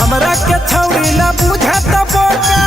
हमरा के छौड़ी ना बुझत बोका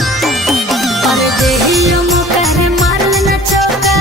अरे देहियो मुकर मारल न चौका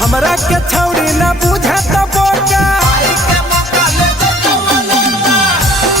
हमरा के छौड़ी ना बुझत बोका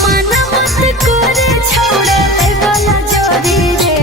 मन मत करे छोड़े ले वाला जोड़ी रे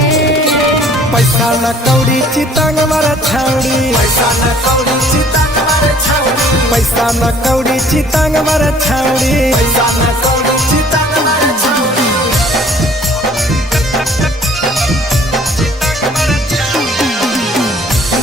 पैसा न कौड़ी चितंग मर छौड़ी पैसा न कौड़ी चितंग मर छौड़ी पैसा न कौड़ी चितंग मर छौड़ी पैसा न कौड़ी चितंग मर छौड़ी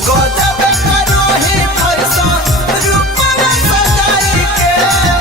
गजब करो ही पैसा रूपन सजाई के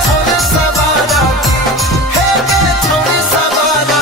छोड़ सवारा हे गे छोड़ सवारा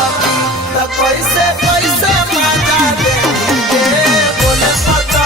त पैसे पैसे मजा दे के बोले पता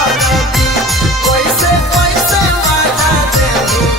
पैसे पैसे मजा दे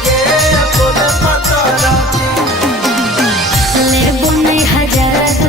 के बोले पता ले बुने 1000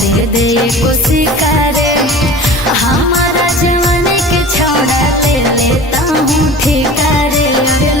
दे दे को शिकारे हमारा जवानी के छोड़ा ले लेता हूँ ठिकारे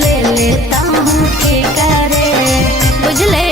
ले लेता हूँ ठिकारे बुझले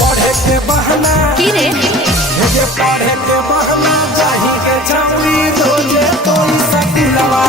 पढ़े के बहाना की रे मुझे पढ़े के बहाना जाही के छौड़ी रोजे कोई सकिलवा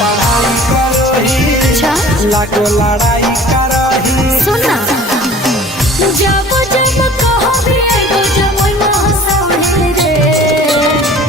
लड़ाई करही अच्छा लागो लड़ाई करही सुना जब जब कहो भी एगो जमोई मोहसौड़ी रे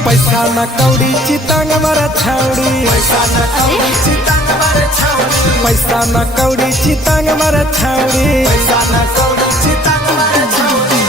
पैसा न कौड़ी चितंग मर छौड़ी पैसा न कौड़ी चितंग मर छौड़ी पैसा न कौड़ी चितंग मर छौड़ी पैसा न कौड़ी चितंग मर छौड़ी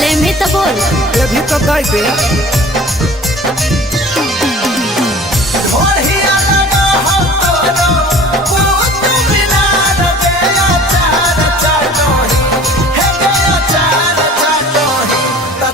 ले में तो बोल ये भी तो दाई दे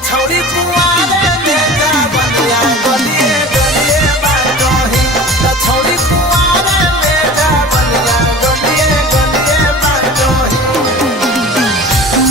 छौड़ी कुआरे में जा बनिया गलिए गलिए बाटही त छौड़ी कुआरे में जा बनिया गलिए गलिए बाटही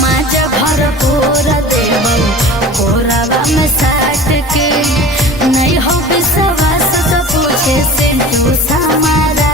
माजा भर पूरा देबो पूरावा में साट के नहीं हो विश्वास तो पूछे सिंटू समारा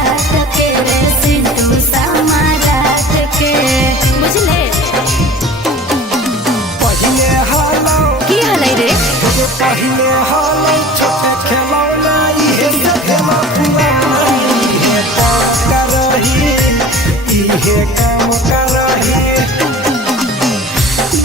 के रे सिंटू समारा के बुझले पहिले हालो की हलै रे जो पहिले हालो छोटे खिलौना इहे खेला पुराना इहे काम करही इहे काम करही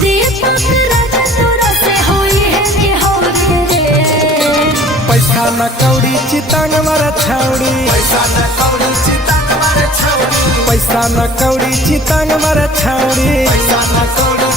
दीपक राजा तोरा से होई है कि हो रे पैसा न कौड़ी चितंग मर छौड़ी पैसा न कौड़ी चितंग मर छौड़ी पैसा न कौड़ी चितंग मर छौड़ी पैसा न कौड़ी